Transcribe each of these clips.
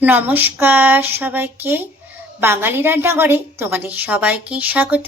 নমস্কার সবাইকে। বাঙালি রান্নাঘরে তোমাদের সবাইকেই স্বাগত।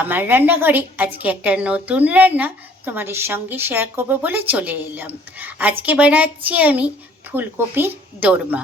আমার রান্নাঘরে আজকে একটা নতুন রান্না তোমাদের সঙ্গে শেয়ার করবো বলে চলে এলাম। আজকে বানাচ্ছি আমি ফুলকপির দোরমা।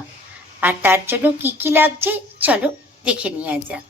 আর তার জন্য কি কি লাগছে চলো দেখে নেওয়া যাক।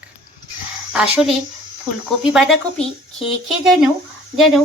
আসলে ফুলকপি বাঁধাকপি খেয়ে খেয়ে যেন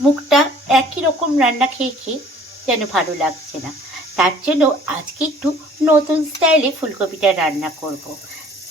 মুখটা একই রকম রান্না খেয়ে খেয়ে যেন ভালো লাগছে না। তার জন্য আজকে একটু নতুন স্টাইলে ফুলকপিটা রান্না করব।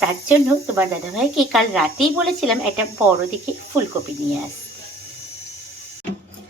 তার জন্য তোমার দাদাভাইকে কাল রাতেই বলেছিলাম একটা বড় দেখে ফুলকপি নিয়ে আসতে।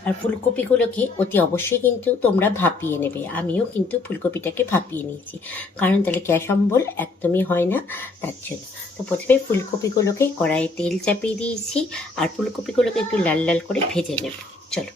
আর ফুলকপিগুলোকে অতি অবশ্যই কিন্তু তোমরা ভাপিয়ে নেবে। আমিও কিন্তু ফুলকপিটাকে ভাপিয়ে নিয়েছি, কারণ তাহলে গ্যাস অম্বল একদমই হয় না, তার জন্য। তো প্রথমে ফুলকপিগুলোকে কড়াইয়ে তেল চাপিয়ে দিয়েছি, আর ফুলকপিগুলোকে একটু লাল লাল করে ভেজে নেব। চলো।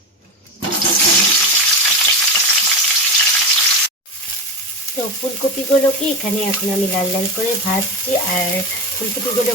তো ফুলকপিগুলোকে এখানে এখন আমি লাল লাল করে ভাজছি, আর ফুলকপিগুলো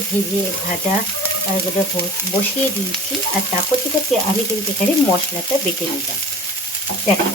ভাজা এগুলো বসিয়ে দিয়েছি। আর তা করতে করতে আমি কিন্তু এখানে মশলাটা বেটে নিলাম। দেখো,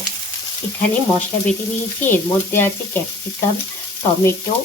এখানে মশলা বেটে নিয়েছি। এর মধ্যে আছে ক্যাপসিকাম, টমেটো,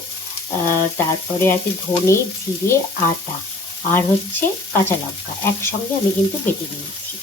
তারপরে আছে ধনে, জিরে, আদা, আর হচ্ছে কাঁচা লঙ্কা একসঙ্গে আমি কিন্তু বেটে নিয়েছি।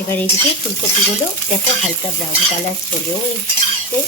এবার এদিকে ফুলকপিগুলো দেখো হালকা ব্রাউন কালার চলেও এসছে,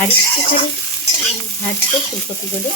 আর একটুখানি ভাজবো ফুলকপিগুলো।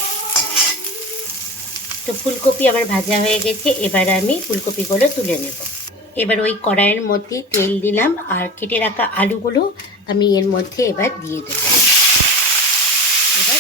তো ফুলকপি আবার ভাজা হয়ে গেছে, এবার আমি ফুলকপিগুলো তুলে নেব। এবার ওই কড়াইয়ের মধ্যে তেল দিলাম, আর কেটে রাখা আলুগুলো আমি এর মধ্যে এবার দিয়ে দেব। এবার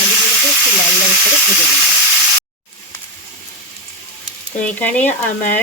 আলুগুলোকে একটু লাল লাল করে ভেজে নেব। তো এখানে আমার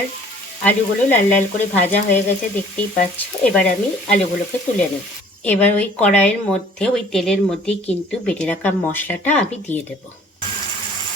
আলুগুলো লাল লাল করে ভাজা হয়ে গেছে, দেখতেই পাচ্ছ। এবার আমি আলুগুলোকে তুলে নেব। এবার ওই কড়াইয়ের মধ্যে ওই তেলের মধ্যে কিন্তু বেটে রাখা মশলাটা আমি দিয়ে দেব।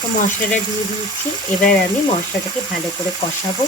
তো মশলাটা দিয়ে দিয়েছি, এবার আমি মশলাটাকে ভালো করে কষাবো।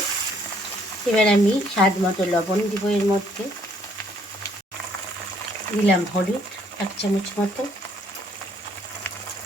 এবার আমি স্বাদ মতো লবণ দিব, এর মধ্যে দিলাম হলুদ 1 চামচ মতো,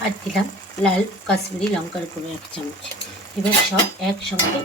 আর দিলাম লাল কাশ্মীরি লঙ্কার গুঁড়ো 1 চামচ। এবার সব একসঙ্গে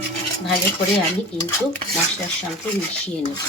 ভালো করে আমি কিন্তু মশলার সঙ্গে মিশিয়ে নেব।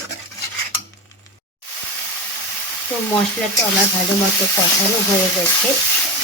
তো মশলাটা আমার ভালো মতো কষানো হয়ে গেছে।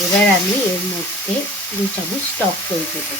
এবার আমি এর মধ্যে 2 চামচ টক দই দেবো,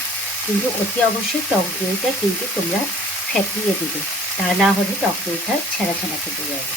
কিন্তু অতি অবশ্যই টক দইটা কিন্তু তোমরা ফেটিয়ে দেবে, তা না হলে টক দইটা ছেঁড়া ছেঁড়া খেতে যাবে।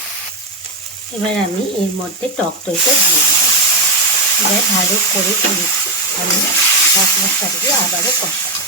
এবার আমি এর মধ্যে টক দইটা দিয়ে দেবো। এবার ভালো করে দিয়েছি আমি মশলার সঙ্গে আবারও কষাবো।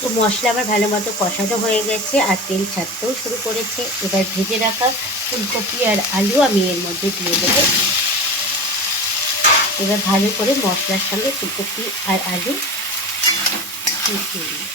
তো মশলা আমার ভালো মতো কষানো হয়ে গেছে, আর তেল ছাড়তেও শুরু করেছে। এবার ভেজে রাখা ফুলকপি আর আলু আমি এর মধ্যে দিয়ে দেবো। এবার ভালো করে মশলার সঙ্গে ফুলকপি আর আলু মিশিয়ে দিই।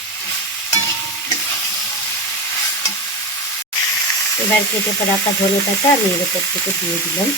এবার কেটে রাখা ধনে পাতা আমি এর উপর থেকে দিয়ে দিলাম।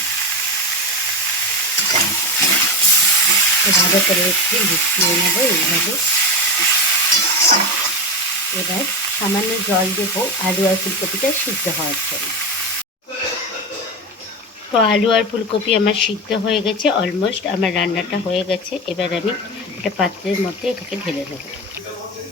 ভালো করে একটু মিশিয়ে নেব এইভাবে। এবার সামান্য জল দেবো আলু আর ফুলকপিটা সিদ্ধ হওয়ার জন্য। তো আলু আর ফুলকপি আমার সিদ্ধ হয়ে গেছে, অলমোস্ট আমার রান্নাটা হয়ে গেছে। এবার আমি একটা পাত্রের মধ্যে এটাকে ঢেলে নেব।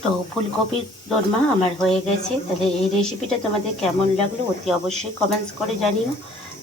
তো ফুলকপির দোরমা আমার হয়ে গেছে। তাহলে এই রেসিপিটা তোমাদের কেমন লাগলো অতি অবশ্যই কমেন্টস করে জানিও।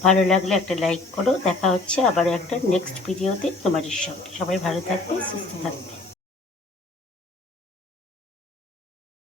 ভালো লাগলে একটা লাইক করো। দেখা হচ্ছে আবারও একটা নেক্সট ভিডিওতে তোমাদের সঙ্গে। সবাই ভালো থাকবে, সুস্থ থাকবে।